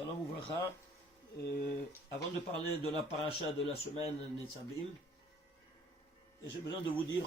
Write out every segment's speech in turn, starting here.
Shalom Uvracha. Avant de parler de la paracha de la semaine Netzavim, j'ai besoin de vous dire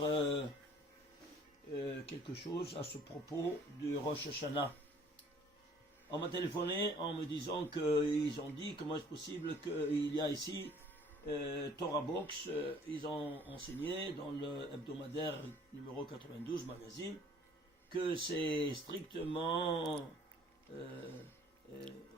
quelque chose à ce propos du Rosh Hashanah. On m'a téléphoné en me disant qu'ils ont dit comment est-ce possible qu'il y a ici Torah Box, ils ont enseigné dans le hebdomadaire numéro 92 magazine que c'est strictement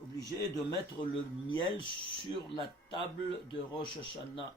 obligé de mettre le miel sur la table de Rosh Hashanah,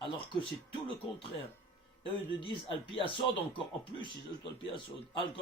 alors que c'est tout le contraire. Et eux ils disent Al Pi Asod, encore en plus, ils disent Al Pi Asod, Al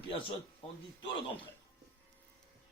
Pi Asod, on dit tout le contraire.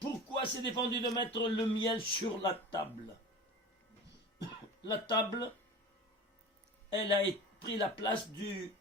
Pourquoi c'est défendu de mettre le miel sur la table? La table, elle a pris la place du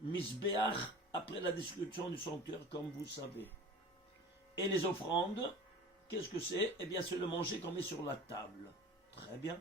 Misbeach après la destruction du sanctuaire, comme vous savez. Et les offrandes, qu'est-ce que c'est? Eh bien, c'est le manger qu'on met sur la table. Très bien.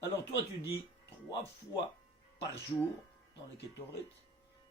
Alors toi, tu dis 3 fois par jour, dans les Ketoret,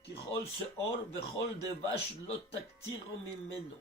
Kichol Seor vechol devash lo taktiru mimeno.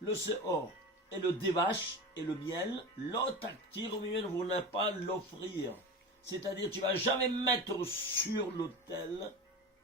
Le Seor et le devash et le miel, lo taktiru mimeno, vous n'allez pas l'offrir. C'est-à-dire, tu ne vas jamais mettre sur l'autel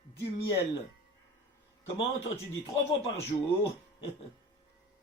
du miel. Comment? Toi, tu dis 3 fois par jour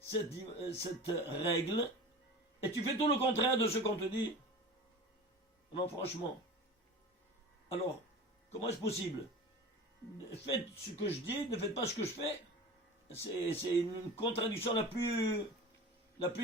cette règle, et tu fais tout le contraire de ce qu'on te dit. Non, franchement. Alors, comment est-ce possible? Faites ce que je dis, ne faites pas ce que je fais. C'est une contradiction la plus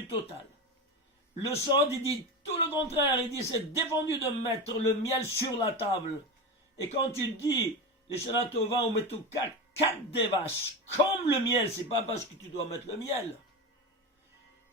totale. Le Sod, il dit tout le contraire. Il dit c'est défendu de mettre le miel sur la table. Et quand tu dis les Shana Tova ou Metuka 4 des vaches, comme le miel, c'est pas parce que tu dois mettre le miel.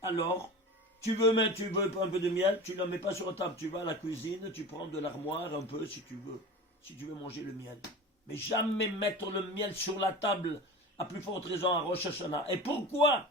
Alors, tu veux un peu de miel, tu ne le mets pas sur la table, tu vas à la cuisine, tu prends de l'armoire un peu si tu veux manger le miel. Mais jamais mettre le miel sur la table, à plus forte raison à Rosh Hashanah. Et pourquoi?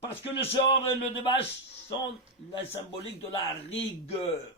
Parce que le sort et le dévache sont la symbolique de la rigueur.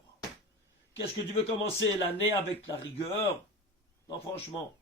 Qu'est-ce que tu veux commencer l'année avec la rigueur? Non, franchement.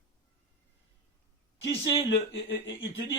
Qui c'est il te dit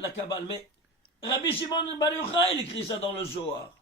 la Kabbale, mais Rabbi Shimon Bar Yochai, il écrit ça dans le Zohar.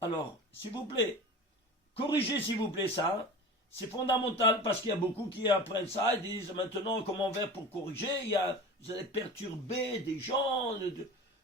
Alors, s'il vous plaît, corrigez s'il vous plaît ça. C'est fondamental parce qu'il y a beaucoup qui apprennent ça et disent maintenant comment faire pour corriger. Vous allez perturber des gens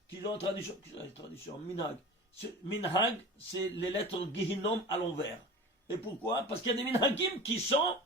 qui ont une tradition Minhag. Minhag, c'est les lettres Gehinom à l'envers. Et pourquoi? Parce qu'il y a des Minhagim qui sont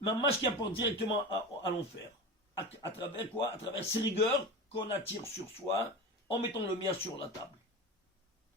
Mamash qui apportent directement à l'enfer. À travers quoi? À travers ces rigueurs qu'on attire sur soi en mettant le miel sur la table.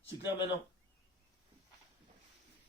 C'est clair maintenant?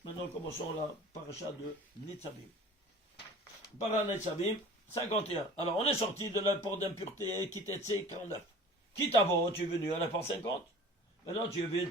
Maintenant, commençons la paracha de Netzavim. Paracha Netzavim, 51. Alors, on est sorti de la porte d'impureté, Kitetse 49. Kitavo, tu es venu à la porte 50. Maintenant, tu es arrivé,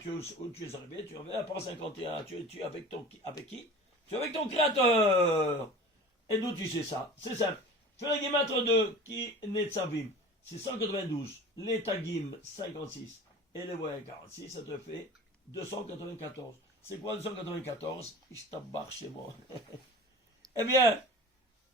tu es à la porte 51. Tu es avec qui? Tu es avec ton Créateur. Et d'où tu sais ça? C'est simple. Fais la guématre de Ki Netzavim. C'est 192. Les Tagim, 56. Et les voyants, 46. Ça te fait 294. C'est quoi 294? Ishtabach chez moi. Eh bien,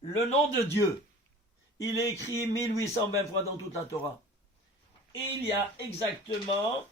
le nom de Dieu, il est écrit 1820 fois dans toute la Torah. Et il y a exactement,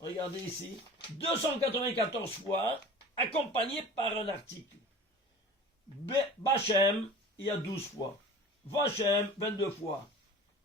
regardez ici, 294 fois accompagné par un article. Bachem, il y a 12 fois. Vachem, 22 fois.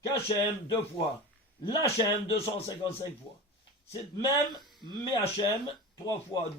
Kachem, 2 fois. Lachem, 255 fois. C'est même Meachem, 3 fois.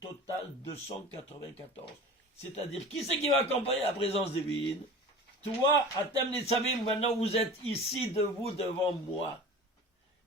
Total 294. C'est-à-dire, qui c'est qui va accompagner la présence divine? Toi, Atem Netzavim, maintenant vous êtes ici debout devant moi.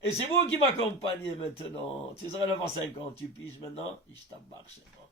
Et c'est vous qui m'accompagnez maintenant. Tu seras le 50, tu piges maintenant. Ishtabach, c'est bon.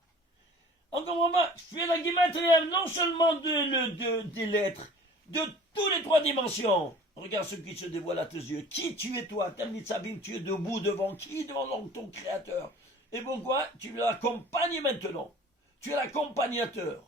On comprend pas, fais la guématria non seulement des lettres, de toutes les 3 dimensions. Regarde ce qui se dévoile à tes yeux. Qui tu es toi? Tam Nitzavim, tu es debout devant qui? Devant ton Créateur. Et pourquoi? Tu l'accompagnes maintenant. Tu es l'accompagnateur.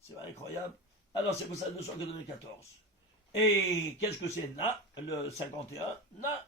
C'est incroyable. Alors c'est pour ça 294. Et qu'est-ce que c'est Na? Le 51. Na.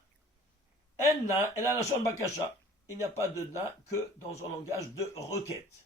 En-na, elle a la chambre Bakasha. Il n'y a pas de Na que dans un langage de requête.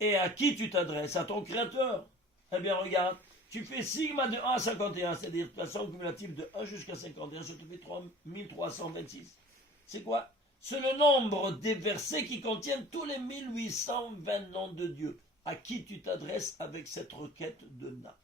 Et à qui tu t'adresses? À ton Créateur. Eh bien, regarde, tu fais sigma de 1 à 51, c'est-à-dire la somme cumulative de 1 jusqu'à 51, ça te fait 3326. C'est quoi? c'est le nombre des versets qui contiennent tous les 1820 noms de Dieu. À qui tu t'adresses avec cette requête de Na.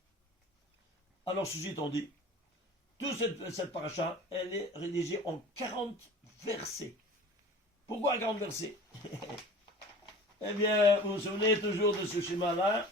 Alors, ceci étant dit, toute cette paracha, elle est rédigée en 40 versets. Pourquoi 40 versets? Eh bien, vous vous souvenez toujours de ce schéma-là,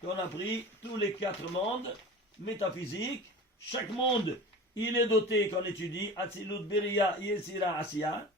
qu'on a pris tous les 4 mondes métaphysiques. Chaque monde, il est doté, qu'on étudie, Atzilut, Beria, Yetzira, Asiya.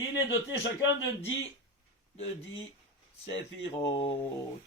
Il est doté chacun de 10 Séphirot.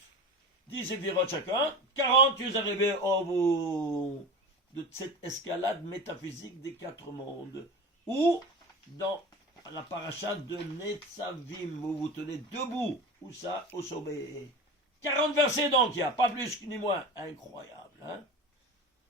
10 Séphirot chacun. 40, tu es arrivé au bout de cette escalade métaphysique des 4 mondes. Ou dans la paracha de Netzavim, où vous tenez debout, ou ça, au sommet. 40 versets donc, il n'y a pas plus ni moins. Incroyable, hein?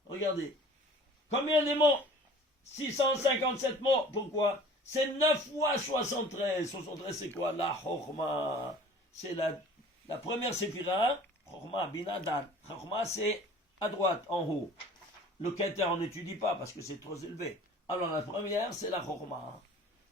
Regardez. Combien de mots? 657 mots. Pourquoi? C'est 9 fois 73. 73, c'est quoi? La Chokhma. C'est la première séphira. Chokhma, Binadan. Chokhma, c'est à droite, en haut. Le Keter, on n'étudie pas parce que c'est trop élevé. Alors, la première, c'est la Chokhma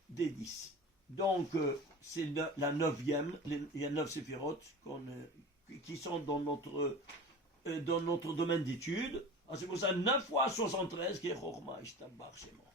des 10. Donc, c'est la 9e. Il y a 9 séphirotes qui sont dans notre domaine d'étude. C'est pour ça 9 fois 73 qui est Chokhma, Ishtabach, Shemo.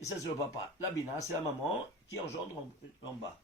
Et ça, c'est le papa. La Bina, c'est la maman qui engendre en bas.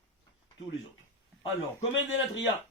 Tous les autres. Alors, combien de lettres il y a?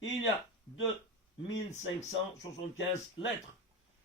Il y a 2575 lettres.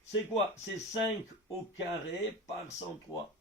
C'est quoi? C'est 5 au carré par 103.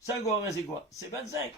5 au carré, c'est quoi? C'est 25.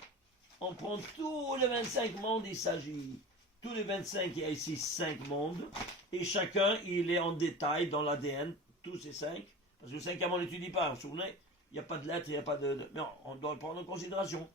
On prend tous les 25 mondes, il s'agit. Tous les 25, il y a ici 5 mondes. Et chacun, il est en détail dans l'ADN. Tous ces 5. Parce que le 5e, on n'étudie pas. Vous vous souvenez? Il n'y a pas de lettres, il n'y a pas de... Non, on doit le prendre en considération.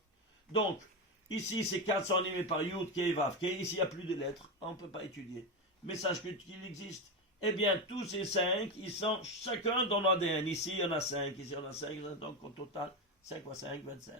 Donc, ici, c'est 400 animés par Yud, Kei, Vav, Kei. Ici, il n'y a plus de lettres. On ne peut pas étudier. Mais sache qu'il existe. Eh bien, tous ces 5, ils sont chacun dans l'ADN. Ici, il y en a 5. Ici, il y en a 5. Donc, au total, 5 fois 5, 25.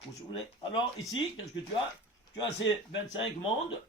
Vous vous souvenez? Alors, ici, qu'est-ce que tu as? Tu as ces 25 mondes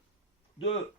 de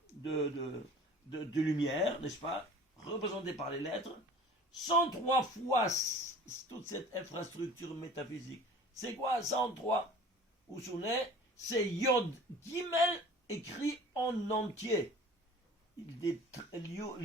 lumière, n'est-ce pas? Représentés par les lettres. 103 fois toute cette infrastructure métaphysique. C'est quoi 103? Vous vous souvenez? C'est Yod Gimel écrit en entier. Les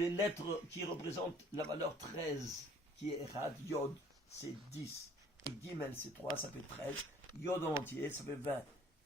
lettres qui représentent la valeur 13, qui est Rad, Yod, c'est 10. Et Gimel, c'est 3, ça fait 13. Yod en entier, ça fait 20.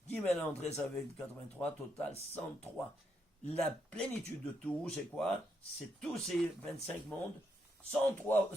Gimel en entrée, ça fait 83, total 103. La plénitude de tout, c'est quoi? C'est tous ces 25 mondes, 103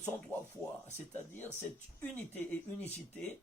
fois, c'est-à-dire cette unité et unicité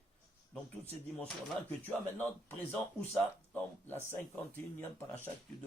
dans toutes ces dimensions-là que tu as maintenant présent, où ça? Dans la 51e paracha que tu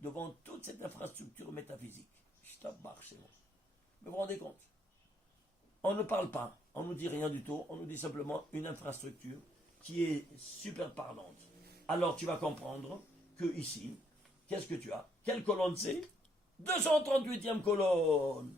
devant toute cette infrastructure métaphysique. Mais vous vous rendez compte? On ne parle pas, on ne nous dit rien du tout, on nous dit simplement une infrastructure qui est super parlante. Alors tu vas comprendre que ici, qu'est-ce que tu as? Quelle colonne c'est? 238e colonne.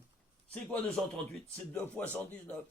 C'est quoi 238? C'est 2 fois 119.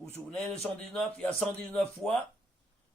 Vous vous souvenez, le 119, il y a 119 fois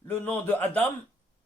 le nom de Adam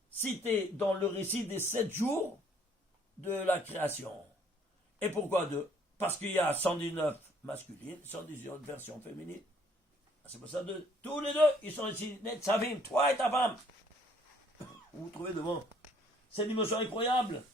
cité dans le récit des 7 jours de la création. Et pourquoi 2? Parce qu'il y a 119 masculines, 118 versions féminines. C'est pour ça que tous les deux, ils sont ici, Netzavim, toi et ta femme. Vous vous trouvez devant. C'est une dimension incroyable.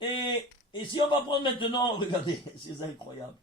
Et si on va prendre maintenant, regardez, c'est incroyable.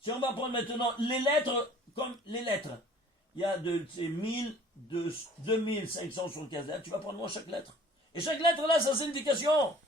Si on va prendre maintenant les lettres, comme les lettres, il y a ces 2575 lettres, tu vas prendre moi chaque lettre. Et chaque lettre là, sa signification.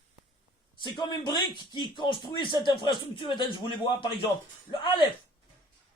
C'est comme une brique qui construit cette infrastructure. Je voulais voir par exemple le Aleph.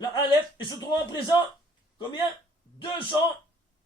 Le Aleph, il se trouve en présent, combien? 200,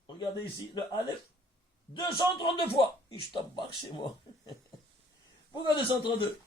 regardez ici, le Aleph, 232 fois. Je t'embarque chez moi. Pourquoi 232?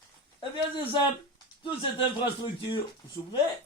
Eh bien c'est simple, toute cette infrastructure, vous vous souvenez?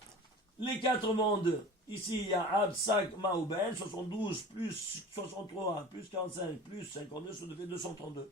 Les 4 mondes, ici il y a Ab, Sak, Maouben, 72 plus 63 plus 45 plus 52, ça nous fait 232.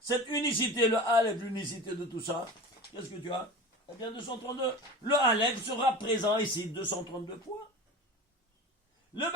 Cette unicité, le Aleph, l'unicité de tout ça, qu'est-ce que tu as? Eh bien 232. Le Aleph sera présent ici 232 fois. Le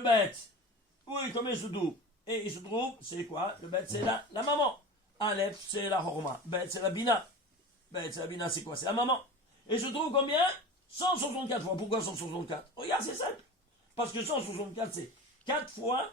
bête, oui, comme il se trouve? Et il se trouve, c'est quoi? Le bête, c'est la maman. Aleph, c'est la Horma. Bête, c'est la Bina. Bête, c'est la Bina, c'est quoi? C'est la maman. Et je trouve combien? 164 fois. Pourquoi 164? Regarde, c'est simple. Parce que 164, c'est 4 fois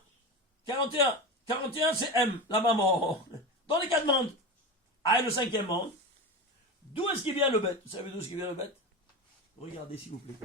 41. 41, c'est M, la maman. Dans les 4 mondes. A est le 5e monde. D'où est-ce qu'il vient le bête? Vous savez d'où est-ce qu'il vient le bête? Regardez s'il vous plaît.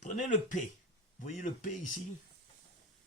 Prenez le P. Vous voyez le P ici?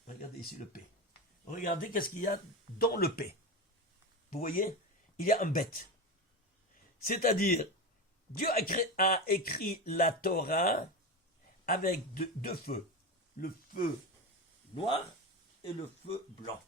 Regardez ici le P. Regardez qu'est-ce qu'il y a dans le P. Vous voyez? Il y a un bête. C'est-à-dire, Dieu a écrit la Torah avec deux feux. Le feu noir et le feu blanc.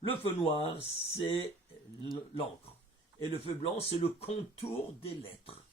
Le feu noir, c'est l'encre. Et le feu blanc, c'est le contour des lettres.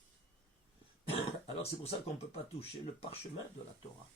Alors c'est pour ça qu'on ne peut pas toucher le parchemin de la Torah.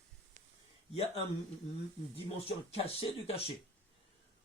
Il y a une dimension cachée du cachet.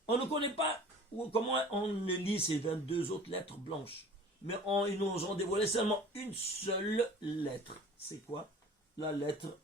On ne connaît pas comment on lit ces 22 autres lettres blanches. Mais ils nous ont dévoilé seulement une seule lettre. C'est quoi? La lettre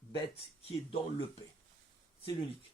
bête qui est dans le P. C'est l'unique.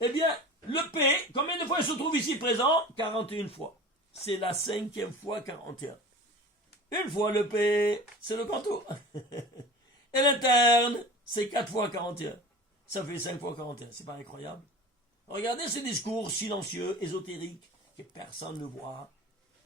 Eh bien, le P, combien de fois il se trouve ici présent? 41 fois. C'est la 5e fois 41. Une fois le P, c'est le contour. Et l'interne, c'est 4 fois 41. Ça fait 5 fois 41. C'est pas incroyable? Regardez ces discours silencieux, ésotériques, que personne ne voit.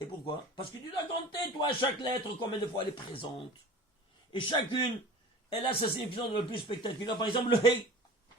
Et pourquoi? Parce que tu dois compter, toi, chaque lettre, combien de fois elle est présente. Et chacune, elle a sa signification le plus spectaculaire. Par exemple, le Hey.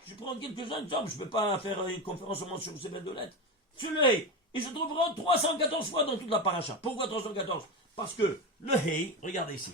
Je prends quelques exemples. Je ne peux pas faire une conférence seulement sur ces 22 lettres. Sur le Hey, il se trouvera 314 fois dans toute la paracha. Pourquoi 314? Parce que le Hey, regardez ici.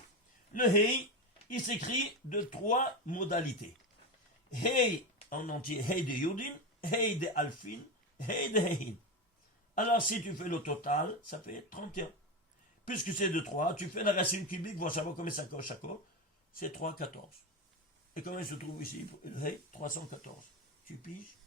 Le Hey, il s'écrit de 3 modalités. Hey en entier, Hey de Yudin, Hey de Alfin, Hey de Hein. Alors si tu fais le total, ça fait 31. Puisque c'est de 3, tu fais la racine cubique, pour savoir combien ça coche à quoi. C'est 3, 14. Et comment il se trouve ici? Hey, 314. Tu piges?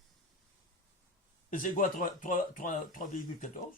Et c'est quoi 3,14?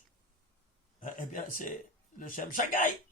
Eh bien, c'est le Shem Shagai.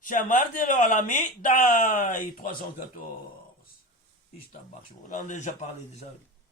Shamar de l'Alami, Dai, 314. On en a déjà parlé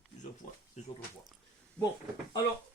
plusieurs fois, les autres fois. Bon, alors,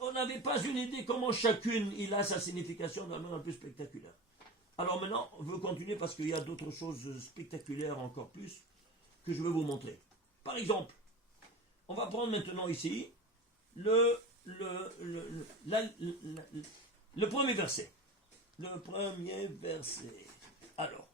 on n'avait pas une idée comment chacune il a sa signification de la manière un peu spectaculaire. Alors maintenant, on veut continuer parce qu'il y a d'autres choses spectaculaires encore plus que je vais vous montrer. Par exemple, on va prendre maintenant ici le premier verset. Le premier verset. Alors,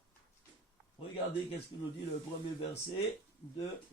regardez qu'est-ce que nous dit le premier verset de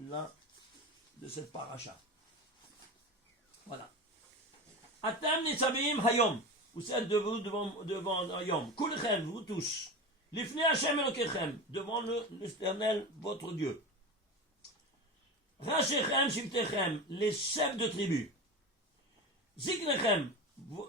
cette paracha. Voilà. Atam nitzavim hayom. Vous êtes devant Hayom. Kulchem, vous tous. Lifnei Hashem Elokechem, devant l'Éternel, votre Dieu. Rachechem Shiftechem, les chefs de tribu. Ziknechem,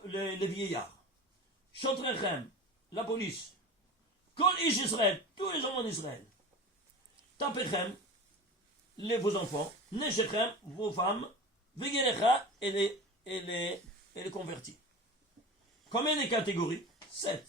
les vieillards. Shotrechem, la police. Kol Ish Israël, tous les enfants d'Israël. Tapechem, vos enfants. Neshechem, vos femmes. Vegerecha, et les convertis. Combien de catégories? 7.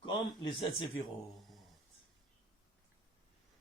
Comme les 7 séphirotes.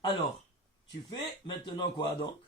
Alors, tu fais maintenant quoi donc?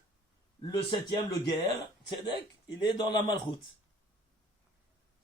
Le 7e, le guerre, Tzedek, il est dans la malchoute.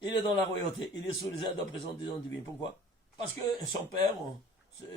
Il est dans la royauté. Il est sous les aides de la présence des anges divines. Pourquoi? Parce que son père,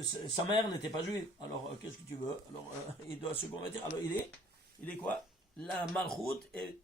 sa mère n'était pas juive. Alors, qu'est-ce que tu veux? Alors, il doit se convertir. Alors, il est quoi? La malchoute est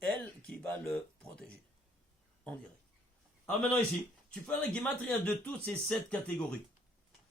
elle qui va le protéger. On dirait. Alors maintenant ici, tu fais la guématria de toutes ces 7 catégories.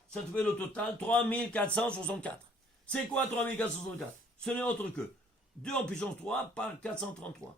Ça te fait le total 3464. C'est quoi 3464? Ce n'est autre que 2 en puissance 3 par 433.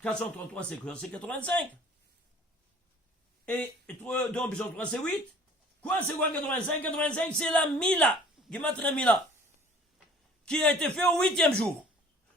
433 c'est quoi? C'est 85. Et 2 en puissance 3 c'est 8. Quoi c'est quoi 85? 85 c'est la Mila. Guématria Mila. Qui a été fait au 8e jour.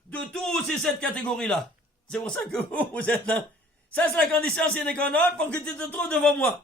De toutes ces 7 catégories-là. C'est pour ça que vous êtes là. Ça, c'est la condition sine qua non pour que tu te trouves devant moi.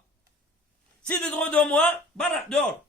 Si tu te trouves devant moi, bara, dehors.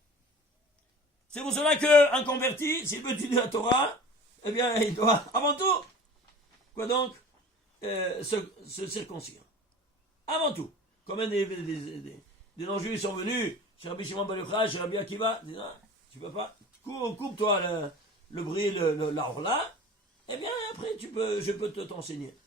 C'est pour cela qu'un converti, s'il veut étudier la Torah, eh bien, il doit, avant tout, quoi donc, se circoncire. Avant tout. Combien des non-juifs sont venus chez Rabbi Shimon Bar Yochai, chez Rabbi Akiva, disent, ah, tu peux pas, coupe-toi le bris, là, eh bien, après, je peux t'enseigner.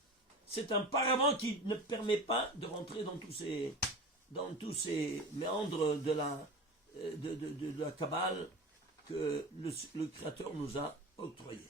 C'est un paravent qui ne permet pas de rentrer dans tous ces méandres de la Kabbale que le Créateur nous a octroyé.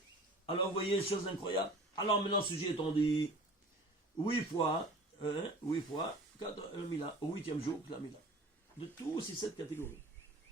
Alors, vous voyez, chose incroyable. Alors, maintenant, sujet étant dit, 8 fois, 4 Mila, au 8e jour, la Mila. De tous ces 7 catégories.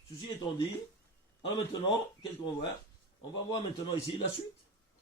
Ceci étant dit, alors maintenant, qu'est-ce qu'on va voir? On va voir maintenant ici la suite.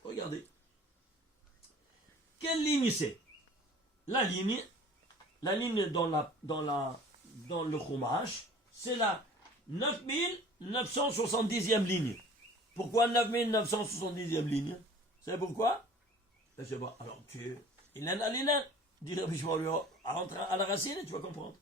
Regardez. Quelle ligne c'est? La ligne dans le Chumash, c'est la 9970e ligne. Pourquoi 9970e ligne? C'est pourquoi? Je ne sais pas. Alors il en a l'élève, dit Rabbi Shmuel, à la racine, tu vas comprendre.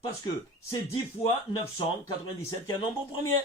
Parce que c'est 10 fois 997 qui est un nombre premier.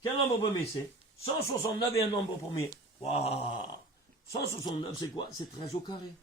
Quel nombre premier c'est? 169 est un nombre premier. Waouh! 169 c'est quoi? C'est 13 au carré.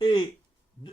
Et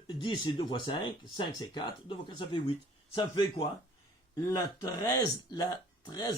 10 c'est 2 fois 5, 5 c'est 4, 2 fois 4 ça fait 8. Ça fait quoi? La 13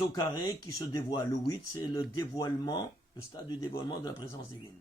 au carré qui se dévoile. Le 8 c'est le dévoilement, le stade du dévoilement de la présence divine.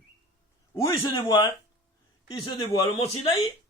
Où il se dévoile? Il se dévoile au Mont Sinaï.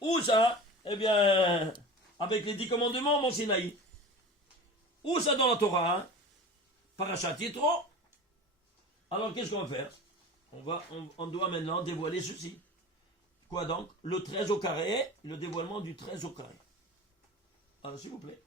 Où ça? Eh bien, avec les 10 commandements au Mont Sinaï. Où ça dans la Torah? Hein? Parashat Yitro. Alors qu'est-ce qu'on va faire? On doit maintenant dévoiler ceci. Quoi donc? Le 13 au carré, le dévoilement du 13 au carré. Alors s'il vous plaît.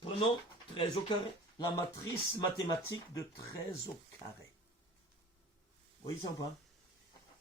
Prenons 13 au carré. La matrice mathématique de 13 au carré. Vous voyez ça ou pas?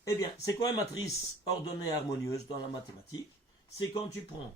Eh bien, c'est quoi une matrice ordonnée harmonieuse dans la mathématique? C'est quand tu prends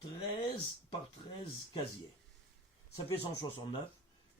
13 par 13 casiers. Ça fait 169.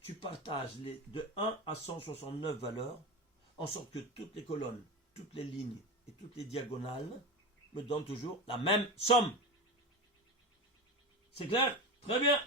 Tu partages de 1 à 169 valeurs, en sorte que toutes les colonnes, toutes les lignes et toutes les diagonales me donnent toujours la même somme. C'est clair? Très bien.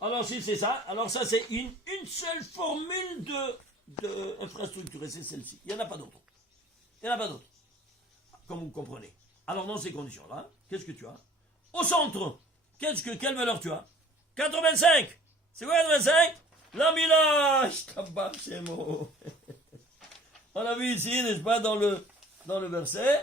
Alors si c'est ça, alors ça c'est une seule formule de infrastructure, c'est celle-ci. Il n'y en a pas d'autre. Il n'y en a pas d'autre. Comme vous comprenez. Alors dans ces conditions-là, qu'est-ce que tu as? Au centre, quelle valeur tu as? 85. C'est quoi 85? La Mila, je tabac ces mots. On a vu ici, n'est-ce pas, dans le verset,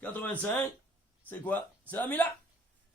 85, c'est quoi? C'est la Mila.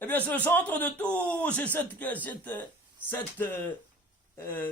Eh bien, c'est le centre de tout, c'est cette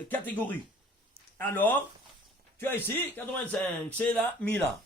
catégorie. Alors, tu as ici 85, c'est la Mila.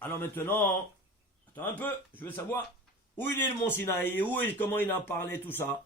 Alors maintenant, attends un peu, je veux savoir où il est le Mont Sinaï, comment il a parlé, tout ça.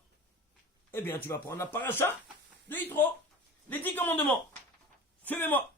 Eh bien, tu vas prendre la paracha de Yitro. Les 10 commandements. Suivez-moi.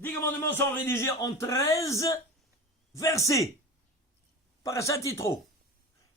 10 commandements sont rédigés en 13 versets. Parashat Yitro.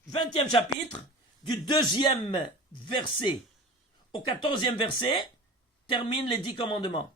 20e chapitre, du 2e verset au 14e verset, termine les 10 commandements.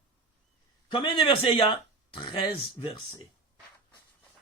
Combien de versets il y a? 13 versets.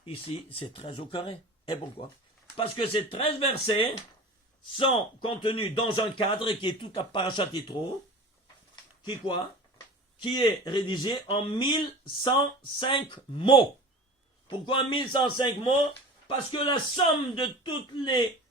Ici, c'est 13 au carré. Et pourquoi? Parce que ces 13 versets sont contenus dans un cadre qui est toute la Parashat Yitro, qui est rédigé en 1105 mots. Pourquoi 1105 mots? Parce que la somme de toutes les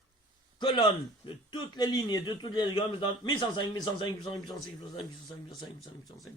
colonnes, de toutes les lignes et de toutes les diagrammes est dans 1105, 1105, 1105, 1105, 1105, 1105, 1105,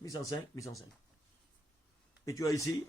1105, 1105. Et tu as ici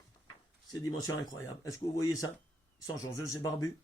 ces dimensions incroyables. Est-ce que vous voyez ça? Ils sont changeux, c'est barbu.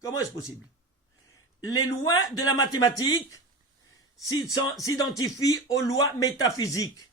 Comment est-ce possible? Les lois de la mathématique s'identifient aux lois métaphysiques,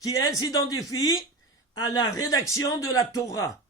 qui elles s'identifient à la rédaction de la Torah.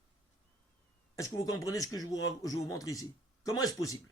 Est-ce que vous comprenez ce que je vous montre ici? Comment est-ce possible?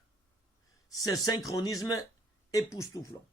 Ce synchronisme époustouflant.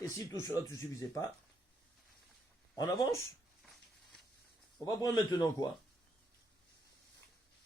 Et si tout cela ne te suffisait pas, on avance. On va prendre maintenant quoi?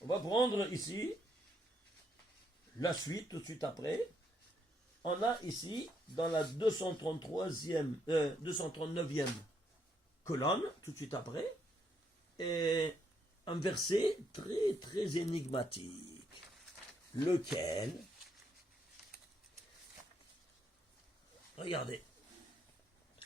On va prendre ici la suite tout de suite après. On a ici, dans la 239e colonne, tout de suite après, et un verset très très énigmatique, lequel, regardez,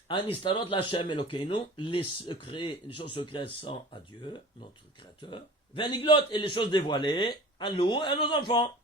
Anistarot Lachem Elokeinu, les choses secrètes sont à Dieu, notre Créateur, Veniglot et les choses dévoilées à nous et à nos enfants.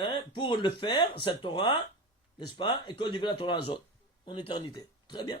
Hein, pour le faire, cette Torah, n'est-ce pas, et qu'on la Torah Azot, en éternité. Très bien.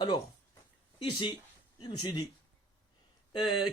Alors, ici, je me suis dit,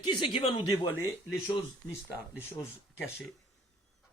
qui c'est qui va nous dévoiler les choses nistar, les choses cachées?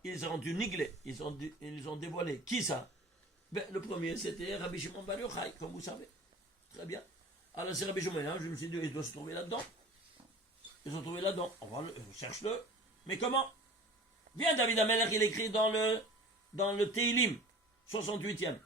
Ils ont dû nigler, ils ont dévoilé. Qui ça? Ben, le premier, c'était Rabbi Shimon Bar Yochai, comme vous savez. Très bien. Alors, c'est Rabbi Shimon, hein, je me suis dit, il doit se trouver là-dedans. Ils ont trouvé là-dedans. Cherche-le. Mais comment? Viens, David Amelech, il écrit dans le Teilim, 68e.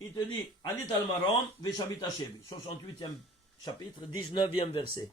Il te dit, Alit al-Maron, Veshavit Hashevi. 68e chapitre, 19e verset.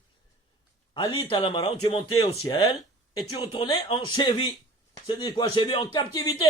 Alit al-Maron, tu es monté au ciel, et tu retournais en Chevi. C'est-à-dire quoi, Chevi? En captivité.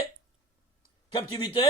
Captivité,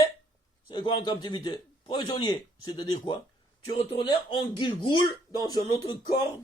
c'est quoi en captivité? Prisonnier. C'est-à-dire quoi? Tu retournais en Gilgoul dans un autre corps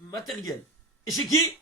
matériel. Et chez qui?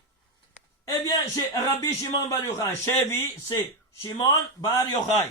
Eh bien, chez Rabbi Shimon Bar Yochai. Chevi, c'est Shimon Bar Yochai.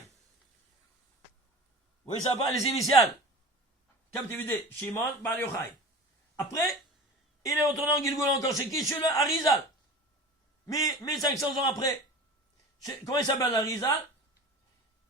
Vous voyez ça pas? Les initiales. Captivité, Shimon Bar Yochai. Après, il est retourné en Gilgoul encore chez qui? Chez le Harizal. 1500 ans après. Comment il s'appelle Harizal?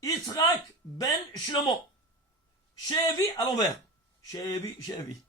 Yitzhak ben Shlomo. Chevi à l'envers. Chevi.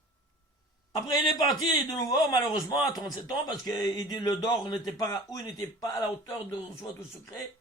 Après, il est parti de nouveau, malheureusement, à 37 ans, parce qu'il dit le d'or n'était pas où il n'était pas à la hauteur de recevoir tout secret.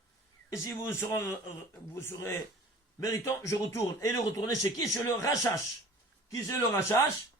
Et si vous serez méritant, je retourne. Et il est retourné chez qui? Chez le Rachash. Qui c'est le Rachash?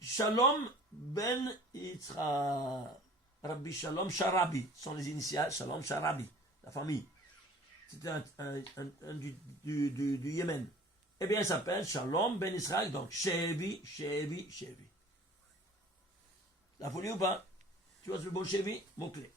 Shalom ben Yitzhak. Rabbi Shalom Sharabi. Ce sont les initiales. Shalom Sharabi. La famille. C'était un du Yémen. Eh bien, il s'appelle Shalom ben Israël. Donc, Chevi. La folie ou pas? Tu vois ce beau Chevi? Mot-clé.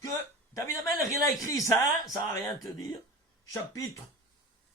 Que David Amelech, il a écrit ça, ça n'a rien à te dire. Chapitre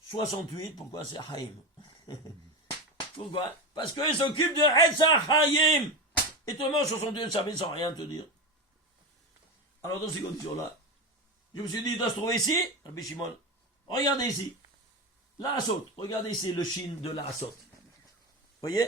68, pourquoi c'est Haïm? Pourquoi? Parce qu'il s'occupe de Etza Haïm. Et tout le monde 68 chapitres sans rien te dire. Alors, dans ces conditions-là, je me suis dit, il doit se trouver ici, Rabbi Shimon. Regardez ici. La Hassot. Regardez ici le chine de la Hassot. Voyez?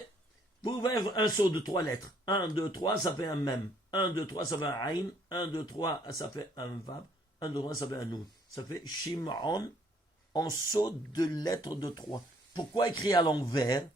Vous avez un saut de 3 lettres. 1, 2, 3, ça fait un mem. 1, 2, 3, ça fait un aïn. 1, 2, 3, ça fait un vav. 1, 2, 3, ça fait un noun. Ça fait Shimon en saut de lettres de 3. Pourquoi écrit à l'envers?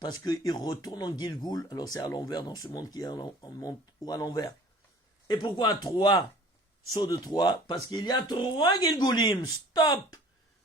Parce qu'il retourne en Gilgoul. Alors c'est à l'envers dans ce monde qui est ou à l'envers. Et pourquoi 3 sauts de 3? Parce qu'il y a 3 Gilgoulim. Stop!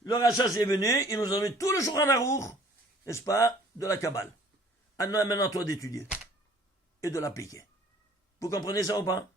Le Rachash est venu, il nous a donné tout le jour en Arour, n'est-ce pas, de la Kabbale. Maintenant, toi d'étudier et de l'appliquer. Vous comprenez ça ou pas?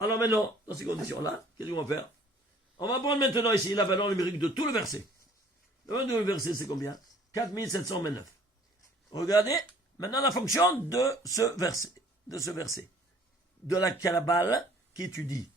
Alors maintenant, dans ces conditions-là, qu'est-ce qu'on va faire? On va prendre maintenant ici la valeur numérique de tout le verset. Le valeur du verset, c'est combien? 4729. Regardez maintenant la fonction de ce verset. De la Kabbale qui étudie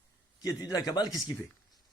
la Kabbale, qu'est-ce qu'il fait?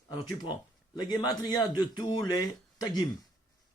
Alors tu prends la Gematria de tous les Tagim.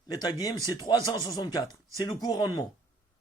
Les Tagim, c'est 364. C'est le couronnement.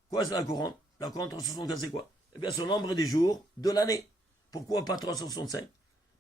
Quoi c'est la couronne? La couronne 364, c'est quoi? Eh bien, c'est le nombre des jours de l'année. Pourquoi pas 365?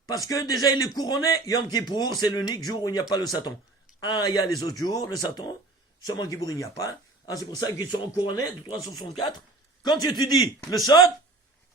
Parce que déjà, il est couronné. Yom Kippour, c'est l'unique jour où il n'y a pas le Satan. Ah, il y a les autres jours, le Satan. Seulement Kippour, il n'y a pas. Ah, c'est pour ça qu'ils seront couronnés de 364. Quand tu étudies le Sod,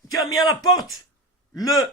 tu as mis à la porte l'ange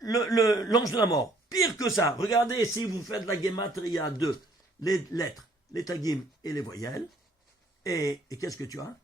de la mort. Pire que ça, regardez si vous faites la Gematria de les lettres, les Tagim et les voyelles. Et qu'est-ce que tu as?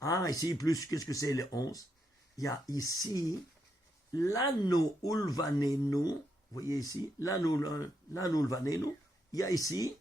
Ah, ici, plus, qu'est-ce que c'est les 11? Il y a ici l'ano ulvanenu. Vous voyez ici, l'ano ulvanenu. Il y a ici,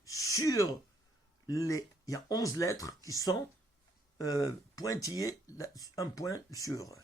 il y a 11 lettres qui sont pointillées, un point sur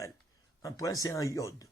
elle. Un point, c'est un yod.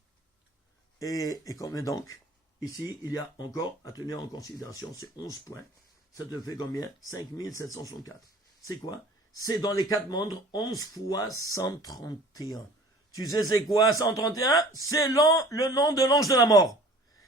Et combien donc? Ici, il y a encore à tenir en considération ces 11 points. Ça te fait combien? 5764. C'est quoi? C'est dans les 4 mondes, 11 fois 131. Tu sais c'est quoi 131? C'est le nom de l'ange de la mort.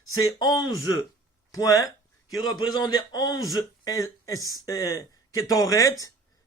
C'est 11 points qui représentent les 11 Ketoret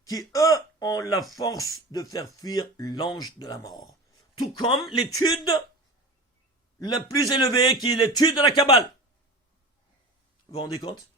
qui, eux, ont la force de faire fuir l'ange de la mort. Tout comme l'étude la plus élevée qui est l'étude de la Kabbale. Vous vous rendez compte?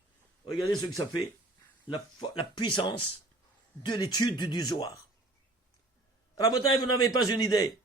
Regardez ce que ça fait, la puissance de l'étude du Zohar. Rabotai, vous n'avez pas une idée.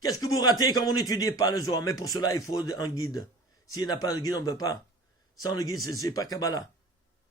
Qu'est-ce que vous ratez quand vous n'étudiez pas le Zohar? Mais pour cela, il faut un guide. S'il n'y a pas de guide, on ne peut pas. Sans le guide, ce n'est pas Kabbalah.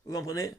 Vous comprenez?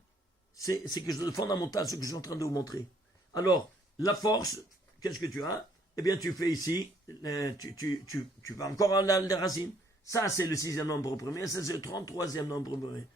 C'est quelque chose de fondamental, ce que je suis en train de vous montrer. Alors, la force, qu'est-ce que tu as? Eh bien, tu fais ici, tu vas encore en les racines. Ça, c'est le 6e nombre premier, ça, c'est le 33e nombre premier.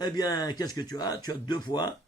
Eh bien, qu'est-ce que tu as? Tu as 2 fois,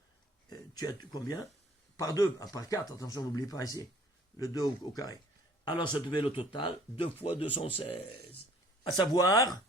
tu as combien? Par 2, par 4, attention, n'oublie pas ici, le 2 au carré. Alors ça te fait le total 2 fois 216. À savoir,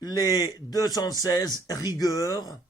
les 216 rigueurs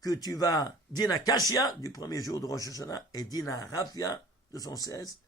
que tu vas, Dina Kashia, du premier jour de Rosh Hashanah, et Dina Rafia, 216,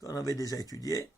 qu'on avait déjà étudié,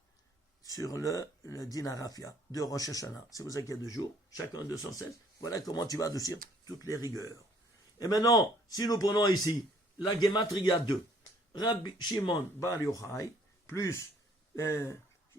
sur le Dina Rafia de Rosh Hashanah. C'est pour ça qu'il y a 2 jours, chacun 216. Voilà comment tu vas adoucir toutes les rigueurs. Et maintenant, si nous prenons ici la Gematria 2, Rabbi Shimon Bar Yochai, plus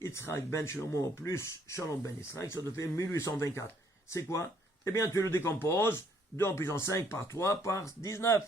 Yitzhak ben Shlomo, plus Shalom ben Yitzhak, ça te fait 1824. C'est quoi? Eh bien, tu le décomposes, 2 en puissance 5 par 3 par 19.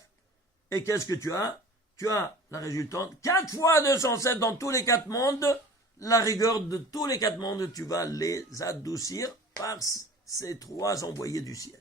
Et qu'est-ce que tu as? Tu as la résultante, 4 fois 207 dans tous les 4 mondes. La rigueur de tous les 4 mondes, tu vas les adoucir par ces 3 envoyés du ciel.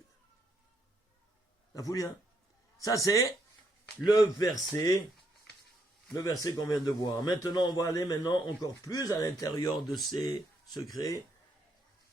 La folie, hein? Ça, c'est le verset qu'on vient de voir. Maintenant, on va aller encore plus à l'intérieur de ces secrets,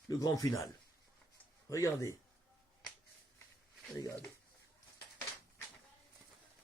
le grand final. Regardez.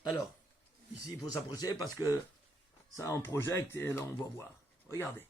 Alors, ici, il faut s'approcher parce que ça, on projette et là, on va voir. Regardez.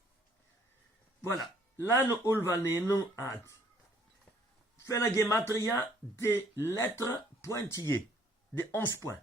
Voilà. Lan ulvanenu ad. Fais la gematria des lettres pointillées, des 11 points.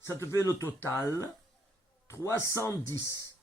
Ça te fait le total 310.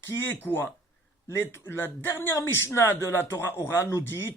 Qui est quoi? La dernière Mishnah de la Torah orale nous dit,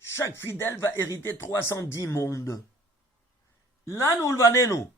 chaque fidèle va hériter 310 mondes. Là, nous le valons,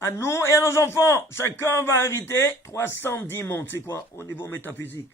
à nous et à nos enfants, chacun va hériter 310 mondes. C'est quoi au niveau métaphysique?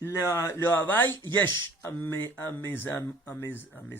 Le Havaï, Yesh, à mes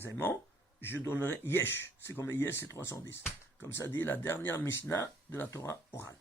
aimants, je donnerai Yesh. C'est comme Yesh, c'est 310. Comme ça dit la dernière Mishnah de la Torah orale.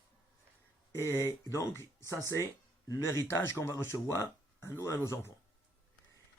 Et donc, ça c'est l'héritage qu'on va recevoir à nous et à nos enfants.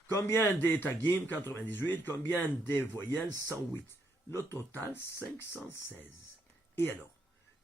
Combien des tagim? 98. Combien des voyelles? 108. Le total, 516. Et alors,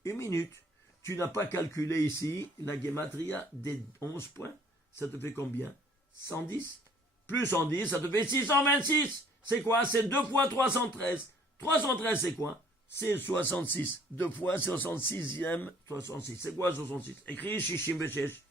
une minute, tu n'as pas calculé ici la gematria des 11 points. Ça te fait combien? 110. Plus 110, ça te fait 626. C'est quoi? C'est 2 fois 313. 313, c'est quoi? C'est 66. 2 fois 66e 66. C'est quoi 66? Écris Shishim Beshesh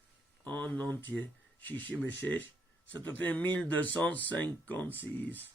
en entier. Shishim Beshesh, ça te fait 1256.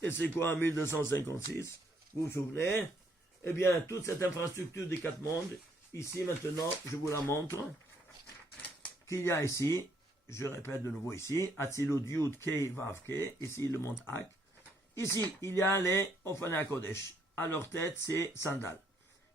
Et c'est quoi 1256? Vous vous souvenez? Eh bien, toute cette infrastructure des 4 mondes, ici maintenant, je vous la montre, qu'il y a ici, je répète de nouveau ici, Atzilut Yud Kei Vav Kei, ici le monde Ak. Ici, il y a les Ofanei HaKodesh. À leur tête, c'est Sandal.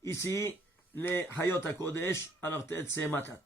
Ici, les Hayot HaKodesh, à leur tête, c'est Matat.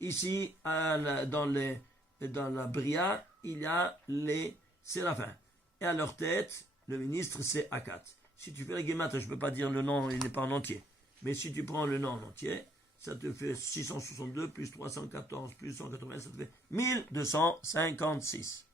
Ici, dans la Bria, il y a les Séraphins. Et à leur tête, le ministre, c'est Akat. Si tu fais la Gematria, je ne peux pas dire le nom, il n'est pas en entier. Mais si tu prends le nom en entier, ça te fait 662 plus 314 plus 180, ça te fait 1256.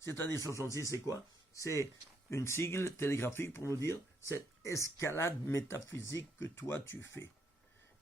C'est-à-dire 66, c'est quoi? C'est une sigle télégraphique pour nous dire cette escalade métaphysique que toi tu fais.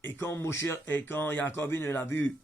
Et quand Yaakov il a vu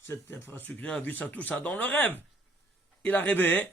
cette infrastructure, il a vu ça, tout ça dans le rêve. Il a rêvé,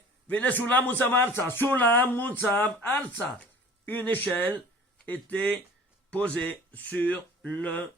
Sulam Mutsav Arsa, Sulam Mutsav Arsa. Une échelle était posée sur le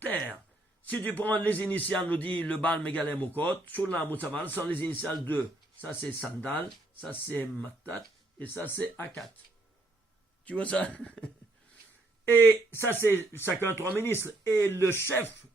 terre. Si tu prends les initiales, nous dit le Baal Megalem Mokot, Sulam Mutsav Arsa sont les initiales 2. Ça c'est Sandal, ça c'est Matat, et ça c'est Akat. Tu vois ça? Et ça c'est chacun 3 ministres. Et le chef,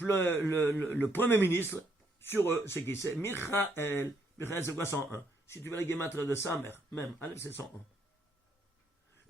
le premier ministre, sur eux, c'est qui? C'est Michael. Michael c'est quoi? 101. Si tu veux la gematria de sa mère, même, c'est 101.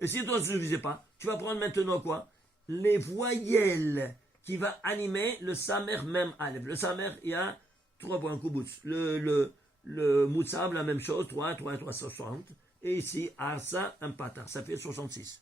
Et si toi tu ne disais pas, tu vas prendre maintenant quoi? Les voyelles qui va animer le Samer même Aleph. Le Samer, il y a 3 points Kubutz. Le Moutsab, la même chose, 3, 60. Et ici, Arsa, un patar, ça fait 66.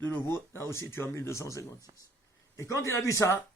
De nouveau, là aussi, tu as 1256. Et quand il a vu ça,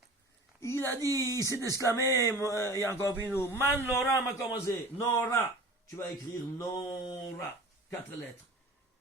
il a dit, il s'est exclamé, il y a encore vu nous, Man Nora m'a commencé, Nora. Tu vas écrire Nora, 4 lettres.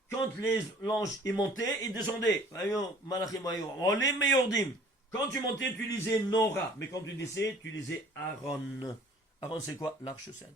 Quand les l'ange est monté, il descendait. On les meyordim. Quand tu montais, tu lisais Nora. Mais quand tu descendais, tu lisais Aaron. Aaron, c'est quoi? L'arche sainte.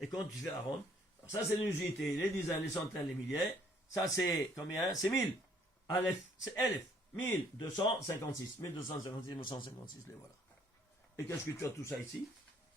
Et quand tu fais Aaron, ça c'est l'unité, les dizaines, les centaines, les milliers. Ça c'est combien? C'est 1000. Aleph, c'est Elef. 1256. 1256, 1256, les voilà. Et qu'est-ce que tu as tout ça ici?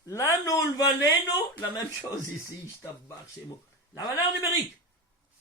L'ano, le valeno, la même chose ici, je tabac chez moi. La valeur numérique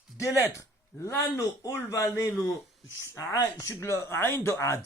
des lettres. L'ano, le valeno, sur le aïn de ad.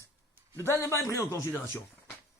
Le dernier n'est pas pris en considération.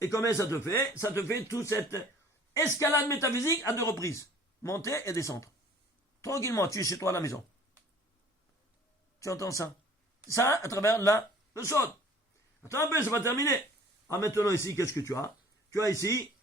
Et combien ça te fait? Ça te fait toute cette escalade métaphysique à 2 reprises. Monter et descendre. Tranquillement, tu es chez toi à la maison. Tu entends ça? Ça, à travers le saut. Attends un peu, c'est pas terminé. Ah, maintenant ici, qu'est-ce que tu as? Tu as ici,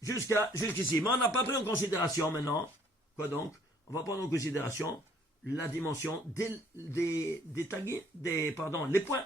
jusqu'ici. Mais on n'a pas pris en considération maintenant. Quoi donc? On va prendre en considération la dimension des les points.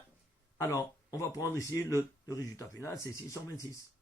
Alors, on va prendre ici le résultat final, c'est 626.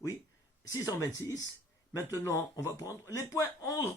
Oui, 626. Maintenant, on va prendre les points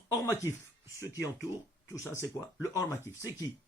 hors makif. Ceux qui entourent, tout ça, c'est quoi? Le hors makif, c'est qui?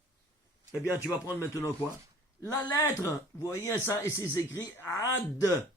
Eh bien, tu vas prendre maintenant quoi? La lettre. Vous voyez ça, ici, c'est écrit ad.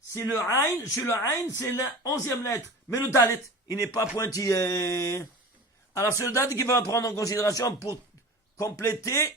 C'est le aïn. Sur le aïn, c'est la 11e lettre. Mais le dalet, il n'est pas pointillé. Alors, c'est le dalet qu'il va prendre en considération pour compléter.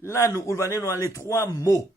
Là, nous a les 3 mots.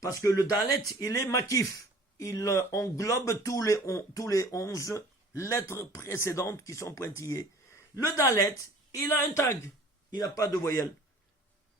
Parce que le dalet, il est makif. Il englobe tous les 11 lettres précédentes qui sont pointillées. Le dalet, il a un tag. Il n'a pas de voyelle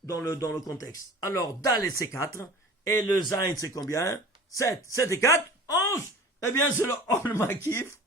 dans le contexte. Alors, dalet, c'est 4. Et le zain, c'est combien? 7. 7 et 4, 11. Eh bien, c'est le ol makif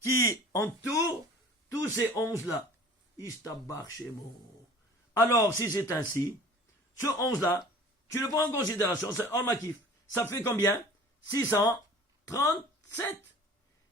qui entoure tous ces 11-là. Ishtabach shemo. Alors, si c'est ainsi, ce 11-là, tu le prends en considération, c'est ol makif. Ça fait combien? 637.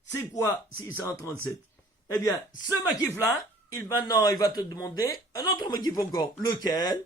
C'est quoi 637? Eh bien, ce makif-là, maintenant, il va te demander un autre makif encore. Lequel?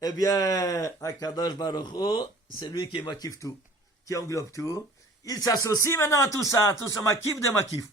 Eh bien, Akadosh Baruch Hu, c'est lui qui est makif tout, qui englobe tout. Il s'associe maintenant à tout ça, tout ce makif de makif.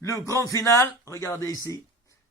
Le grand final, regardez ici.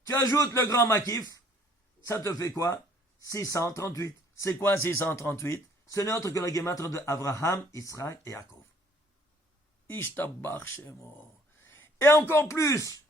Tu ajoutes le grand makif, ça te fait quoi? 638. C'est quoi 638? Ce n'est autre que la guématre de Abraham, Israël et Yaakov. Ishtabach Shemo. Et encore plus,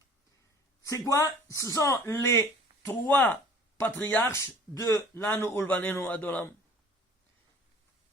c'est quoi? Ce sont les 3 patriarches de l'Anu Ulvanenu Adolam.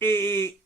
Et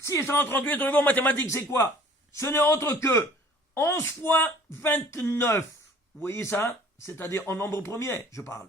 638 au niveau mathématique, c'est quoi? Ce n'est autre que 11 fois 29. Vous voyez ça? C'est-à-dire en nombre premier, je parle.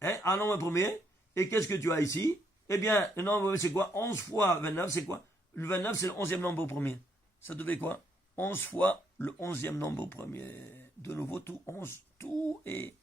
Un nombre premier. Et qu'est-ce que tu as ici? Eh bien, le nombre, c'est quoi? 11 fois 29, c'est quoi? Le 29, c'est le 11e nombre premier. Ça devait quoi? 11 fois le 11e nombre premier. De nouveau, tout 11. Tout est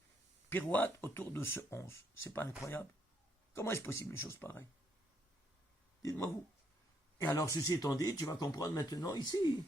pirouette autour de ce 11. C'est pas incroyable? Comment est-ce possible une chose pareille? Dites-moi vous. Et alors, ceci étant dit, tu vas comprendre maintenant ici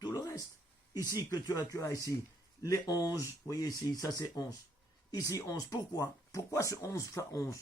tout le reste. Ici, que tu as ici les 11. Vous voyez ici, ça c'est 11. Ici, 11. Pourquoi? Pourquoi ce 11 fait 11?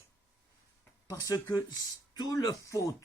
Parce que tout le faute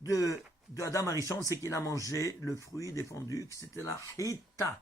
de Adam Arishon, c'est qu'il a mangé le fruit défendu, que c'était la Hita.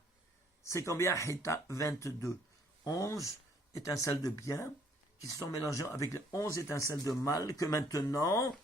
C'est combien Hita? 22. 11 étincelles de bien qui se sont mélangées avec les 11 étincelles de mal, que maintenant,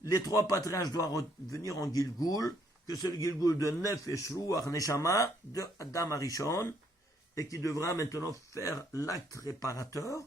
les 3 patriarches doivent revenir en Gilgoul, que c'est le Gilgoul de Nefesh Ruach Neshama de Adam Arishon, et qui devra maintenant faire l'acte réparateur,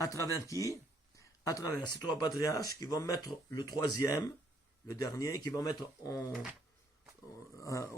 à travers qui? À travers ces 3 patriarches qui vont mettre le 3e, le dernier, qui vont mettre au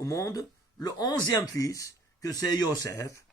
monde le 11e fils, que c'est Yosef,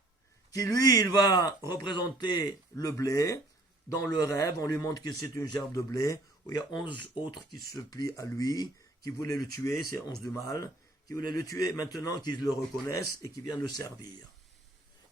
qui lui, il va représenter le blé. Dans le rêve, on lui montre que c'est une gerbe de blé, où il y a 11 autres qui se plient à lui, qui voulaient le tuer, c'est 11 du mal, qui voulaient le tuer maintenant qu'ils le reconnaissent et qui viennent le servir.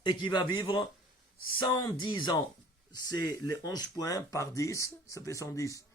Et qui va vivre 110 ans. C'est les 11 points par 10, ça fait 110.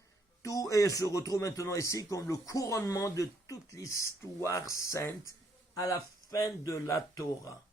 Tout et se retrouve maintenant ici comme le couronnement de toute l'histoire sainte à la fin de la Torah.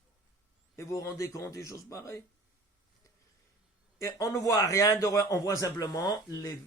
Et vous vous rendez compte des choses pareilles? Et on ne voit rien, on voit simplement les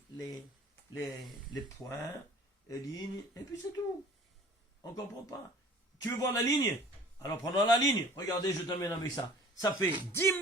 points, les lignes, et puis c'est tout. On ne comprend pas. Tu veux voir la ligne? Alors prenons la ligne. Regardez, je termine avec ça. Ça fait 10 000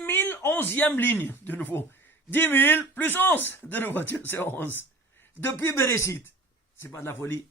11e ligne, de nouveau. 10 000 plus 11, de nouveau, c'est 11. Depuis Bereshit. C'est pas de la folie.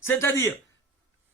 C'est-à-dire,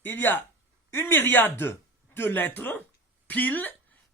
il y a une myriade de lettres, pile,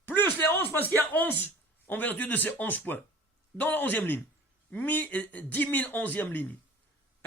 plus les 11, parce qu'il y a 11 en vertu de ces 11 points. Dans la 11e ligne. 10 000 11e ligne.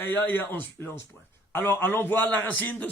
Et il y a 11 points. Alors, allons voir la racine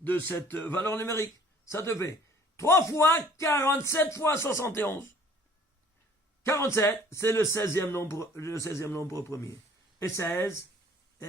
de cette valeur numérique. Ça te fait 3 fois 47 fois 71. 47, c'est le 16e nombre premier. Et 16,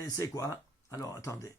c'est quoi? Alors, attendez.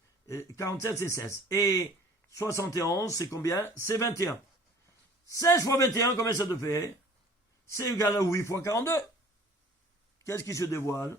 47, c'est 16. Et 71, c'est combien? C'est 21. 16 fois 21, combien ça te fait? C'est égal à 8 fois 42. Qu'est-ce qui se dévoile?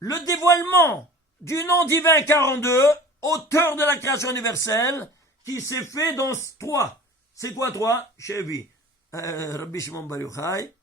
Le dévoilement du nom divin 42, auteur de la création universelle, qui s'est fait dans 3. C'est quoi 3? Chevi. Rabbi Shimon Bar Yochai,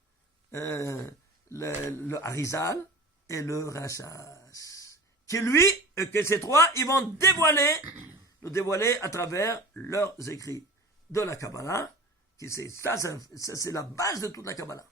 le Harizal et le Rashas. Que lui, que ces 3, ils vont le dévoiler à travers leurs écrits de la Kabbalah. Ça, c'est la base de toute la Kabbalah.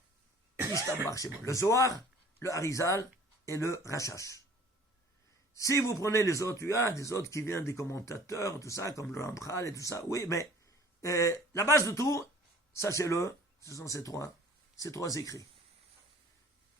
Le Zohar, le Harizal et le Rashash. Si vous prenez les autres, il y a des autres qui viennent des commentateurs, tout ça, comme le Ramchal et tout ça, oui, mais la base de tout, sachez-le, ce sont ces trois écrits.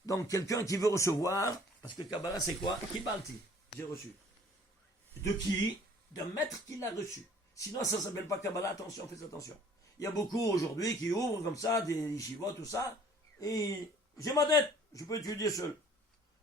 Donc, quelqu'un qui veut recevoir, parce que Kabbalah, c'est quoi? Kibalti, j'ai reçu. De qui? D'un maître qui l'a reçu. Sinon, ça ne s'appelle pas Kabbalah, attention, faites attention. Il y a beaucoup aujourd'hui qui ouvrent comme ça, des yeshivot, tout ça, et j'ai ma dette, je peux étudier seul.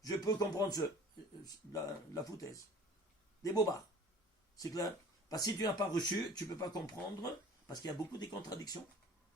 Je peux comprendre la foutaise. Des bobards. C'est clair? Parce que si tu n'as pas reçu, tu ne peux pas comprendre, parce qu'il y a beaucoup de contradictions.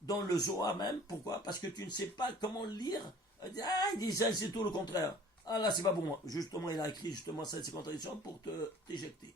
Dans le Zohar même, pourquoi? Parce que tu ne sais pas comment lire. Il dit ça, c'est tout le contraire. Ah là, c'est pas pour moi. Justement, il a écrit justement ces contradictions pour t'éjecter.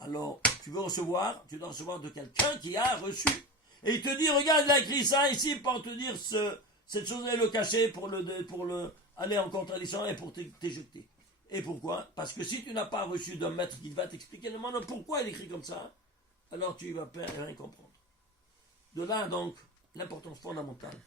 Alors, tu veux recevoir, tu dois recevoir de quelqu'un qui a reçu. Et il te dit, regarde, il a écrit ça ici pour te dire cette chose-là, le cacher pour aller en contradiction et pour t'éjecter. Et pourquoi? Parce que si tu n'as pas reçu d'un maître qui va t'expliquer le monde pourquoi il écrit comme ça, alors tu vas rien comprendre. De là, donc, l'importance fondamentale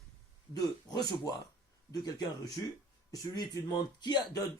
de recevoir de quelqu'un reçu, et celui tu demandes qui a de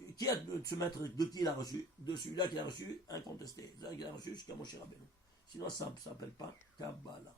ce maître, de qui il a reçu, de celui-là qui a reçu, incontesté. C'est là qu'il a reçu jusqu'à Moshe Rabbeinu. Sinon, ça ne s'appelle pas Kabbalah.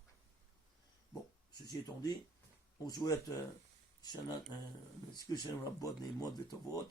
Bon, ceci étant dit, on souhaite discussion Rabbot Neimot Vetovot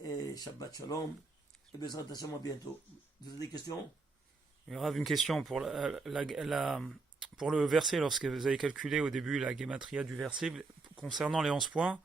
et Shabbat Shalom et Bezrat Hashem à bientôt. Vous avez des questions? Il y aura une question pour pour le verset, lorsque vous avez calculé au début la guématria du verset, concernant les 11 points,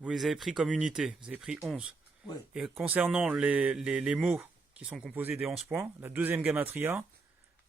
vous les avez pris comme unité, vous avez pris 11. Oui. Et concernant les mots qui sont composés des 11 points, la deuxième guématria,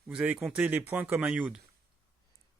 vous avez compté les points comme un yud.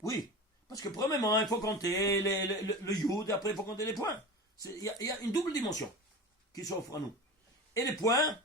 Oui, parce que premièrement, il faut compter le yud, et après il faut compter les points. Il y a une double dimension qui s'offre à nous. Et les points,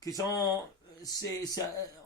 qui sont...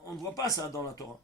on ne voit pas ça dans la Torah.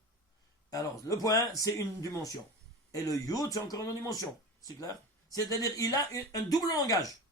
Alors, le point, c'est une dimension. Et le yud, c'est encore une dimension. C'est clair? C'est-à-dire, il a un double langage.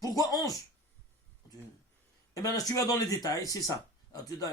Pourquoi 11? Et maintenant, si tu vas dans les détails, c'est ça.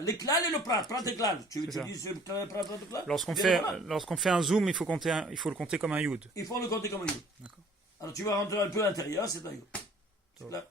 L'éclat et le prat et klal. Tu dis ce prat et klal? Lorsqu'on fait un zoom, il faut le compter comme un yud. Il faut le compter comme un yud. D'accord. Alors, tu vas rentrer un peu à l'intérieur, c'est un yud. C'est clair?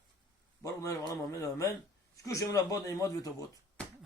Bon, amen. Ce que j'aime la bonne et moi de Vetovot.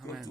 Amen.